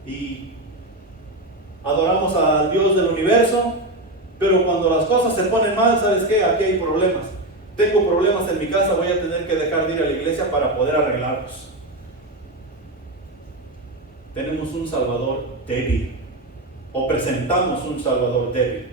y adoramos al Dios del universo. Pero cuando las cosas se ponen mal, ¿sabes qué? Aquí hay problemas. Tengo problemas en mi casa, voy a tener que dejar de ir a la iglesia para poder arreglarlos. Tenemos un Salvador débil, o presentamos un Salvador débil.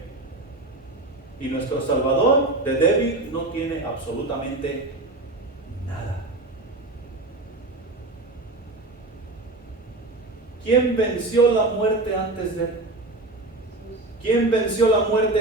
Y nuestro Salvador de débil no tiene absolutamente nada. ¿Quién venció la muerte antes de él? ¿Quién venció la muerte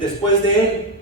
después de él?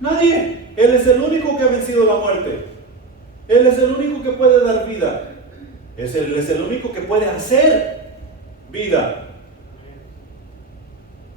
Nadie. Él es el único que ha vencido la muerte. Él es el único que puede dar vida. Él es el único que puede hacer vida.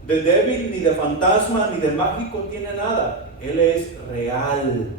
De débil, ni de fantasma, ni de mágico tiene nada. Él es real.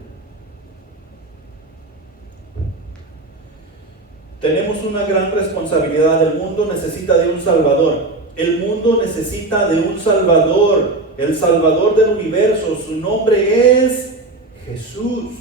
Tenemos una gran responsabilidad. El mundo necesita de un Salvador. El mundo necesita de un Salvador. El Salvador del universo. Su nombre es Jesús.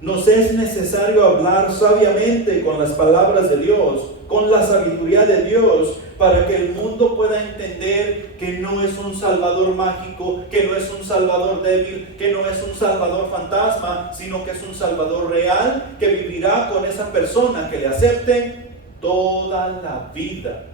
Nos es necesario hablar sabiamente con las palabras de Dios, con la sabiduría de Dios, para que el mundo pueda entender que no es un Salvador mágico, que no es un Salvador débil, que no es un Salvador fantasma, sino que es un Salvador real que vivirá con esa persona que le acepte toda la vida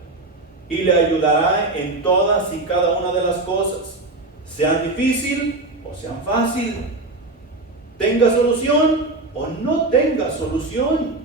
y le ayudará en todas y cada una de las cosas, sean difícil o sean fácil, tenga solución o no tenga solución.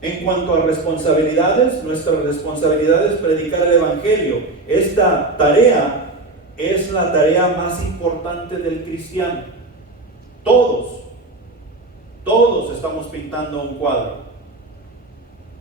En cuanto a responsabilidades, nuestra responsabilidad es predicar el Evangelio. Esta tarea es la tarea más importante del cristiano. Todos estamos pintando un cuadro.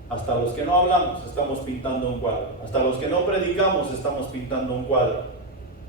Hasta los que no hablamos estamos pintando un cuadro. Hasta los que no predicamos estamos pintando un cuadro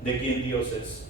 de quién Dios es.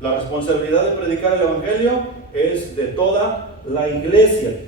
La responsabilidad de predicar el Evangelio es de toda la iglesia.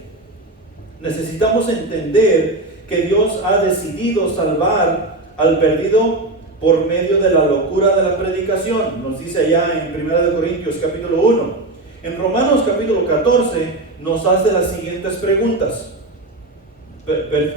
Necesitamos entender que Dios ha decidido salvar al perdido por medio de la locura de la predicación. Nos dice allá en 1 Corintios capítulo 1. En Romanos capítulo 14 nos hace las siguientes preguntas.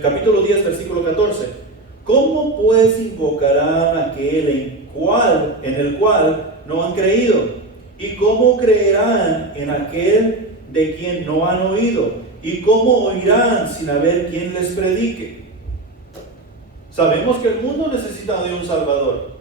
Capítulo 10, versículo 14. ¿Cómo pues invocarán a aquel en el cual no han creído? ¿Y cómo creerán en aquel de quien no han oído? ¿Y cómo oirán sin haber quien les predique? Sabemos que el mundo necesita de un Salvador,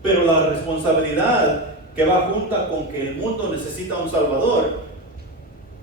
pero la responsabilidad que va junta con que el mundo necesita un Salvador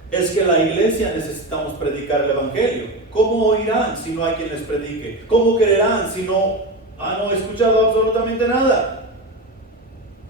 es que la iglesia necesitamos predicar el Evangelio. ¿Cómo oirán si no hay quien les predique? ¿Cómo creerán si no han escuchado absolutamente nada?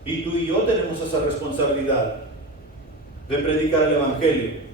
Y tú y yo tenemos esa responsabilidad de predicar el Evangelio,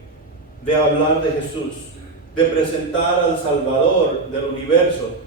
de hablar de Jesús, de presentar al Salvador del universo,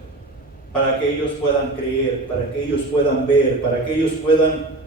para que ellos puedan creer, para que ellos puedan ver, para que ellos puedan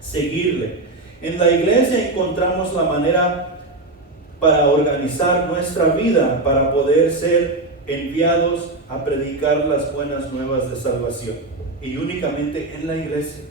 seguirle. En la iglesia encontramos la manera para organizar nuestra vida, para poder ser enviados a predicar las buenas nuevas de salvación, y únicamente en la iglesia.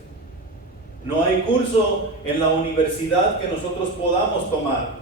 No hay curso en la universidad que nosotros podamos tomar.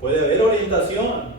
Puede haber orientación,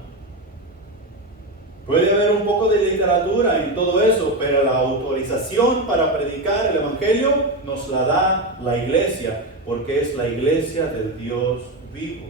puede haber un poco de literatura en todo eso, pero la autorización para predicar el evangelio nos la da la iglesia, porque es la iglesia del Dios vivo.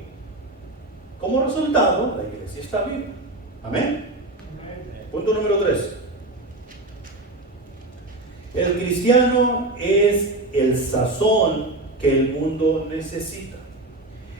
Como resultado, la iglesia está viva. Amén. Punto número 3. El cristiano es el sazón que el mundo necesita.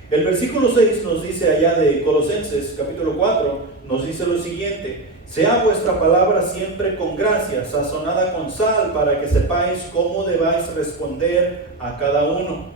El versículo 6 nos dice allá de Colosenses capítulo 4, nos dice lo siguiente: sea vuestra palabra siempre con gracia, sazonada con sal, para que sepáis cómo debáis responder a cada uno.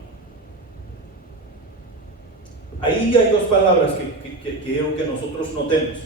Ahí hay dos palabras que quiero que nosotros notemos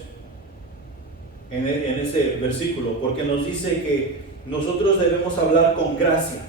en ese versículo, porque nos dice que nosotros debemos hablar con gracia.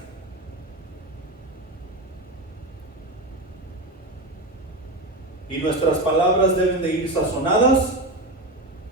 Y nuestras palabras deben de ir sazonadas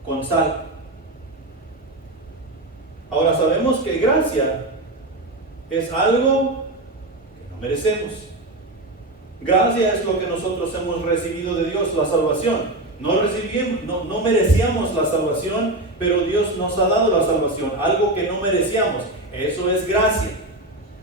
con sal. Ahora sabemos que gracia es algo que no merecemos. Gracia es lo que nosotros hemos recibido de Dios, la salvación. No merecíamos la salvación, pero Dios nos ha dado la salvación, algo que no merecíamos. Eso es gracia.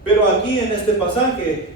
Pero aquí en este pasaje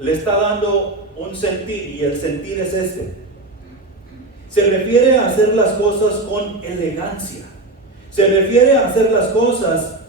le está dando un sentir, y el sentir es este. Se refiere a hacer las cosas con elegancia. Se refiere a hacer las cosas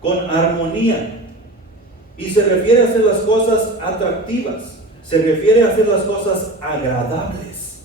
con armonía. Y se refiere a hacer las cosas atractivas. Se refiere a hacer las cosas agradables.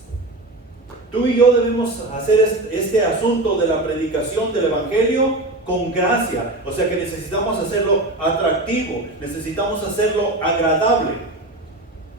Tú y yo debemos hacer este asunto de la predicación del evangelio con gracia. O sea que necesitamos hacerlo atractivo. Necesitamos hacerlo agradable.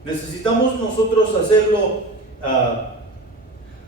Necesitamos nosotros hacerlo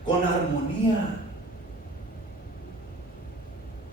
con armonía.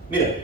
Mira,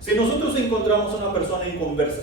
si nosotros encontramos a una persona inconversa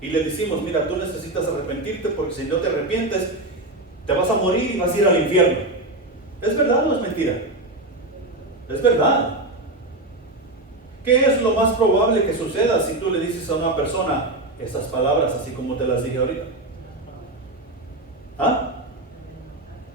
y le decimos: mira, tú necesitas arrepentirte, porque si no te arrepientes te vas a morir y vas a ir al infierno. ¿Es verdad o no es mentira? Es verdad. ¿Qué es lo más probable que suceda si tú le dices a una persona esas palabras así como te las dije ahorita? ¿Ah?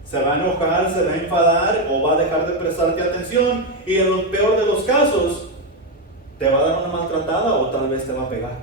Se va a enojar, se va a enfadar, o va a dejar de prestarte atención, y en lo peor de los casos te va a dar una maltratada, o tal vez te va a pegar.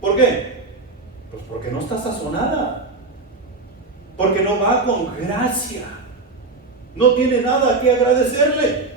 ¿Por qué? Pues porque no está sazonada, porque no va con gracia, no tiene nada que agradecerle,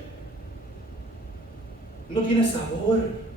no tiene sabor.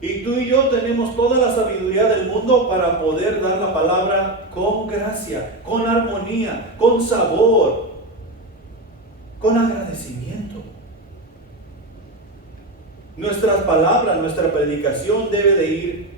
Y tú y yo tenemos toda la sabiduría del mundo para poder dar la palabra con gracia, con armonía, con sabor, con agradecimiento. Nuestras palabras, nuestra predicación debe de ir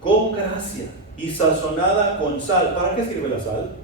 con gracia y sazonada con sal. ¿Para qué sirve la sal?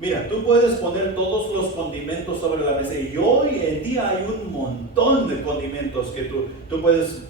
Mira, tú puedes poner todos los condimentos sobre la mesa, y hoy en día hay un montón de condimentos que tú puedes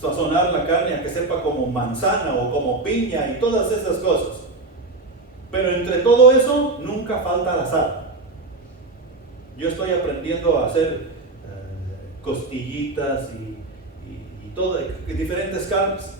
sazonar la carne a que sepa como manzana o como piña y todas esas cosas. Pero entre todo eso nunca falta la sal. Yo estoy aprendiendo a hacer costillitas y todo, diferentes carnes.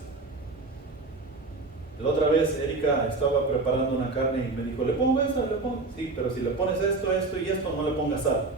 La otra vez Erika estaba preparando una carne y me dijo: ¿le pongo esta? ¿Le pongo? Sí, pero si le pones esto, esto y esto, no le pongas sal.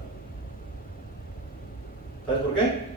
¿Sabes por qué?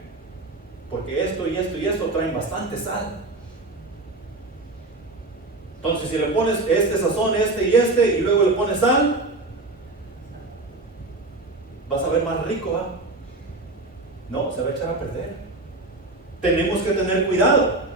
Porque esto y esto y esto traen bastante sal. Entonces, si le pones este sazón, este y luego le pones sal, vas a ver más rico, ¿ah? No, se va a echar a perder. Tenemos que tener cuidado.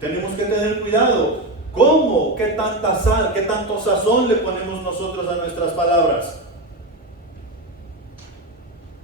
Tenemos que tener cuidado. ¿Cómo? ¿Qué tanta sal, qué tanto sazón le ponemos nosotros a nuestras palabras?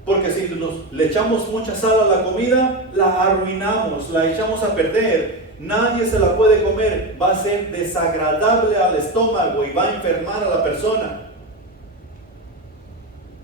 Porque si le echamos mucha sal a la comida, la arruinamos, la echamos a perder. Nadie se la puede comer. Va a ser desagradable al estómago y va a enfermar a la persona.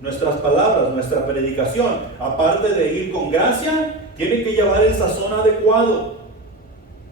Nuestras palabras, nuestra predicación, aparte de ir con gracia, tiene que llevar el sazón adecuado.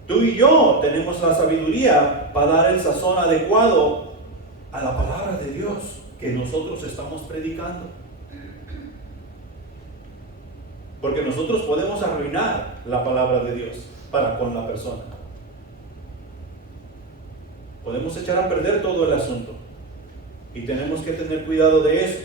Tú y yo tenemos la sabiduría para dar el sazón adecuado a la palabra de Dios que nosotros estamos predicando. Porque nosotros podemos arruinar la palabra de Dios para con la persona. Podemos echar a perder todo el asunto. Y tenemos que tener cuidado de eso.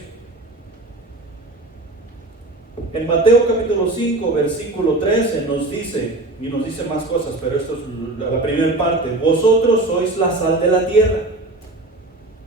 En Mateo capítulo 5, versículo 13 nos dice, y nos dice más cosas, pero esto es la primera parte: vosotros sois la sal de la tierra.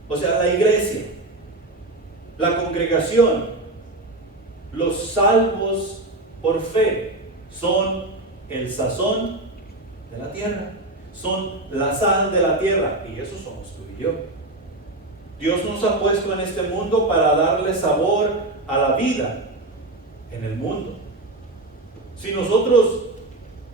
O sea, la iglesia, la congregación, los salvos por fe, son el sazón de la tierra, son la sal de la tierra, y eso somos tú y yo. Dios nos ha puesto en este mundo para darle sabor a la vida en el mundo. Si nosotros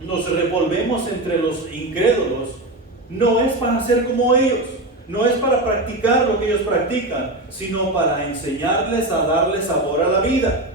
nos revolvemos entre los incrédulos, no es para ser como ellos, no es para practicar lo que ellos practican, sino para enseñarles a darle sabor a la vida.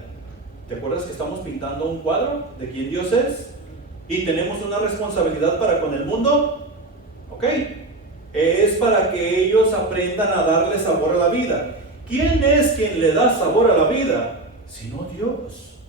¿Te acuerdas que estamos pintando un cuadro de quién Dios es? Y tenemos una responsabilidad para con el mundo. ¿Ok? Es para que ellos aprendan a darle sabor a la vida. ¿Quién es quien le da sabor a la vida? Sino Dios.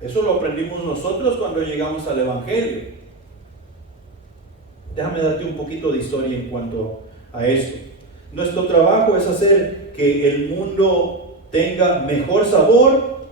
Eso lo aprendimos nosotros cuando llegamos al Evangelio. Déjame darte un poquito de historia en cuanto a eso. Nuestro trabajo es hacer que el mundo tenga mejor sabor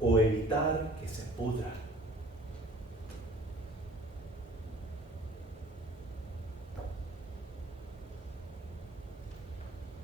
o evitar que se pudra.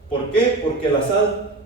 ¿Por qué? Porque la sal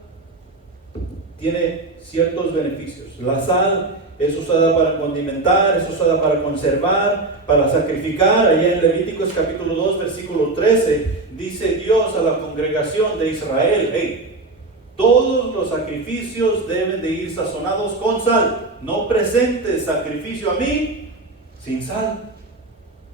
tiene ciertos beneficios. La sal es usada para condimentar, es usada para conservar, para sacrificar. Allá en Levíticos capítulo 2, versículo 13, dice Dios a la congregación de Israel: hey, todos los sacrificios deben de ir sazonados con sal. No presentes sacrificio a mí sin sal.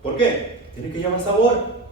¿Por qué? Tiene que llevar sabor.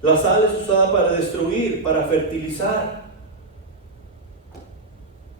La sal es usada para destruir, para fertilizar.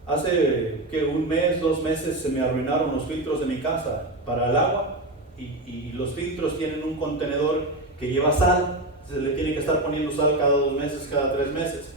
Hace que un mes, 2 meses se me arruinaron los filtros de mi casa para el agua, y los filtros tienen un contenedor que lleva sal. Se le tiene que estar poniendo sal cada 2 meses, cada 3 meses.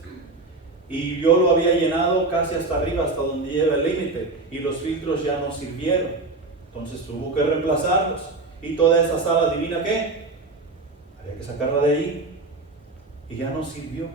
Y yo lo había llenado casi hasta arriba, hasta donde lleva el límite, y los filtros ya no sirvieron. Entonces tuvo que reemplazarlos. Y toda esa sal, ¿adivina qué? Había que sacarla de ahí. Y ya no sirvió.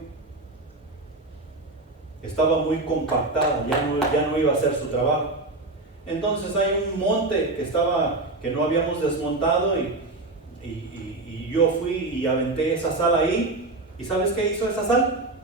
Estaba muy compactada, ya no iba a hacer su trabajo. Entonces hay un monte que no habíamos desmontado, y yo fui y aventé esa sal ahí. ¿Y sabes qué hizo esa sal?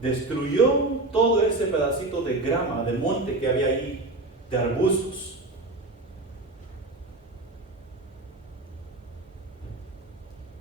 Destruyó todo ese pedacito de grama, de monte que había ahí, de arbustos.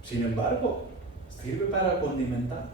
Sin embargo, sirve para condimentar,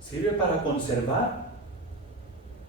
sirve para conservar.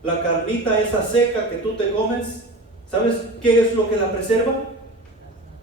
La carnita esa seca que tú te comes, ¿sabes qué es lo que la preserva?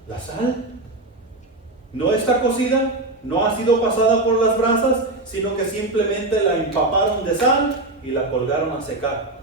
La sal. No está cocida, no ha sido pasada por las brasas, sino que simplemente la empaparon de sal y la colgaron a secar.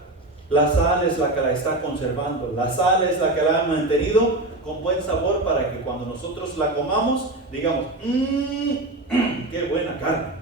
La sal es la que la está conservando, la sal es la que la ha mantenido con buen sabor, para que cuando nosotros la comamos, digamos: ¡qué buena carne!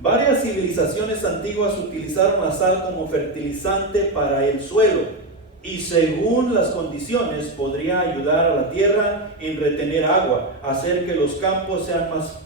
Varias civilizaciones antiguas utilizaron la sal como fertilizante para el suelo, y según las condiciones podría ayudar a la tierra en retener agua, hacer que los campos sean más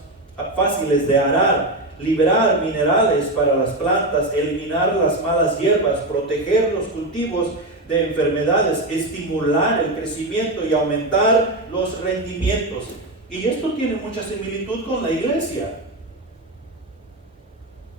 fáciles de arar, liberar minerales para las plantas, eliminar las malas hierbas, proteger los cultivos de enfermedades, estimular el crecimiento y aumentar los rendimientos. Y esto tiene mucha similitud con la iglesia.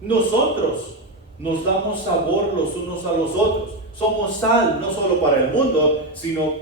Nosotros nos damos sabor los unos a los otros. Somos sal, no solo para el mundo, sino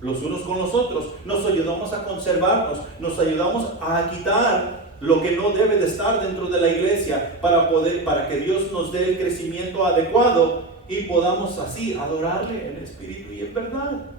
los unos con los otros. Nos ayudamos a conservarnos, nos ayudamos a quitar lo que no debe de estar dentro de la iglesia, para que Dios nos dé el crecimiento adecuado y podamos así adorarle en espíritu y en verdad.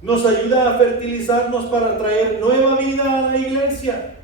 Nos ayuda a fertilizarnos para traer nueva vida a la iglesia,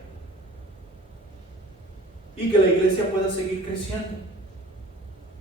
y que la iglesia pueda seguir creciendo,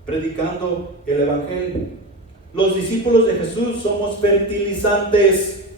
predicando el evangelio. Los discípulos de Jesús somos fertilizantes.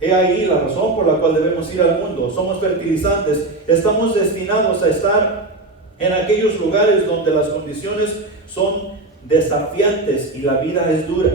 He ahí la razón por la cual debemos ir al mundo. Somos fertilizantes. Estamos destinados a estar en aquellos lugares donde las condiciones son desafiantes y la vida es dura.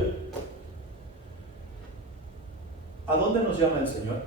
¿A dónde nos llama el Señor?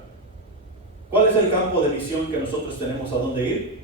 ¿Cuál es el campo de visión que nosotros tenemos a dónde ir?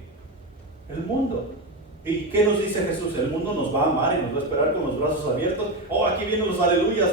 El mundo. ¿Y qué nos dice Jesús? El mundo nos va a amar y nos va a esperar con los brazos abiertos. Oh, aquí vienen los aleluyas.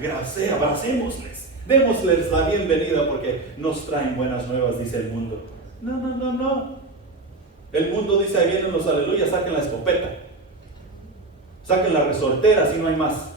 Gracias, abracémosles. Démosles la bienvenida porque nos traen buenas nuevas, dice el mundo. No. El mundo dice, ahí vienen los aleluyas, saquen la escopeta. Saquen la resortera, si no hay más.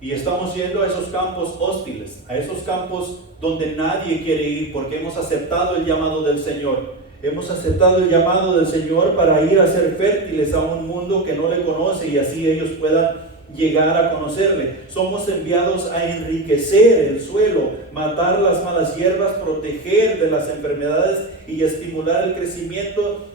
Y estamos yendo a esos campos hostiles, a esos campos donde nadie quiere ir porque hemos aceptado el llamado del Señor. Hemos aceptado el llamado del Señor para ir a ser fértiles a un mundo que no le conoce y así ellos puedan llegar a conocerle. Somos enviados a enriquecer el suelo, matar las malas hierbas, proteger de las enfermedades y estimular el crecimiento.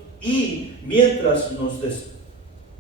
Y mientras nos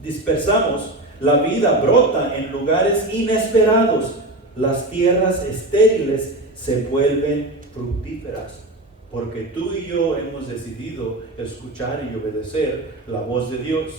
dispersamos, la vida brota en lugares inesperados. Las tierras estériles se vuelven fructíferas, porque tú y yo hemos decidido escuchar y obedecer la voz de Dios.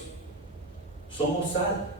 Somos sal.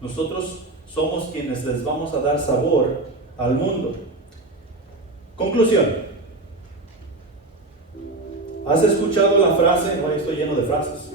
Nosotros somos quienes les vamos a dar sabor al mundo. Conclusión. ¿Has escuchado la frase? Hoy estoy lleno de frases.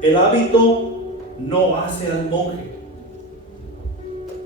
El hábito no hace al monje.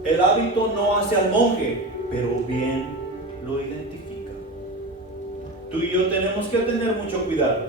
El hábito no hace al monje, pero bien lo identifica. Tú y yo tenemos que tener mucho cuidado,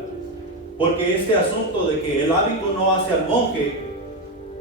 porque este asunto de que el hábito no hace al monje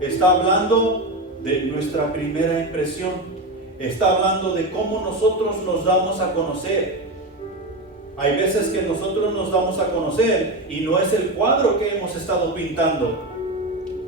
está hablando de nuestra primera impresión. Está hablando de cómo nosotros nos damos a conocer. Hay veces que nosotros nos damos a conocer y no es el cuadro que hemos estado pintando,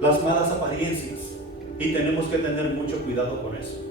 las malas apariencias, y tenemos que tener mucho cuidado con eso.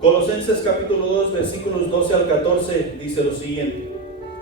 Colosenses capítulo 2 versículos 12 al 14 dice lo siguiente: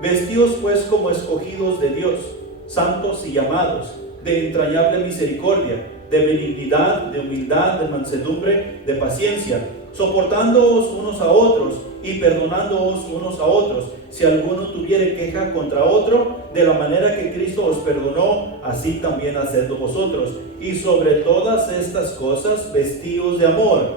Vestíos pues como escogidos de Dios, santos y llamados, de entrañable misericordia, de benignidad, de humildad, de mansedumbre, de paciencia, soportándoos unos a otros y perdonándoos unos a otros, si alguno tuviere queja contra otro, de la manera que Cristo os perdonó, así también hacedlo vosotros. Y sobre todas estas cosas, vestíos de amor,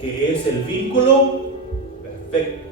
que es el vínculo perfecto.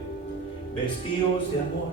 Vestíos de amor.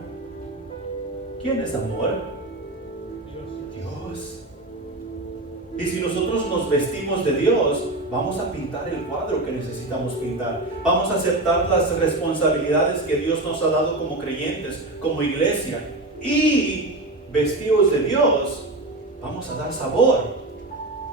¿Quién es amor? Dios. Y si nosotros nos vestimos de Dios, vamos a pintar el cuadro que necesitamos pintar. Vamos a aceptar las responsabilidades que Dios nos ha dado como creyentes, como iglesia. Y vestidos de Dios, vamos a dar sabor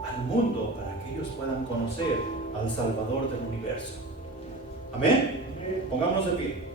al mundo para que ellos puedan conocer al Salvador del universo. Amén. Pongámonos de pie.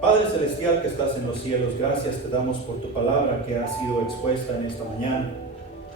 Padre Celestial que estás en los cielos, gracias te damos por tu palabra que ha sido expuesta en esta mañana.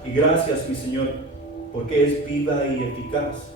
Y gracias, mi Señor, porque es viva y eficaz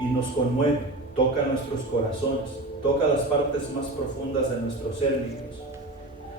y nos conmueve, toca nuestros corazones, toca las partes más profundas de nuestro ser, mi Dios.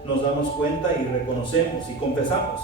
Nos damos cuenta y reconocemos y confesamos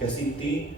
que sin ti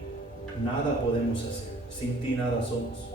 nada podemos hacer, sin ti nada somos.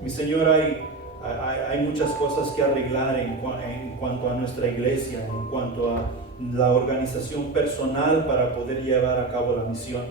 Mi Señor, hay muchas cosas que arreglar en cuanto a nuestra iglesia, en cuanto a la organización personal para poder llevar a cabo la misión.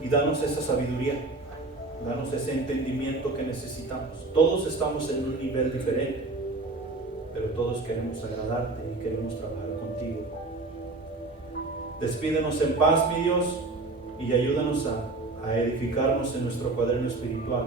Y danos esa sabiduría, danos ese entendimiento que necesitamos. Todos estamos en un nivel diferente, pero todos queremos agradarte y queremos trabajar contigo. Despídenos en paz, mi Dios, y ayúdanos a edificarnos en nuestro cuaderno espiritual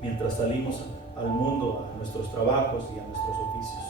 mientras salimos al mundo, a nuestros trabajos y a nuestros oficios.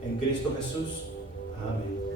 En Cristo Jesús. Amén.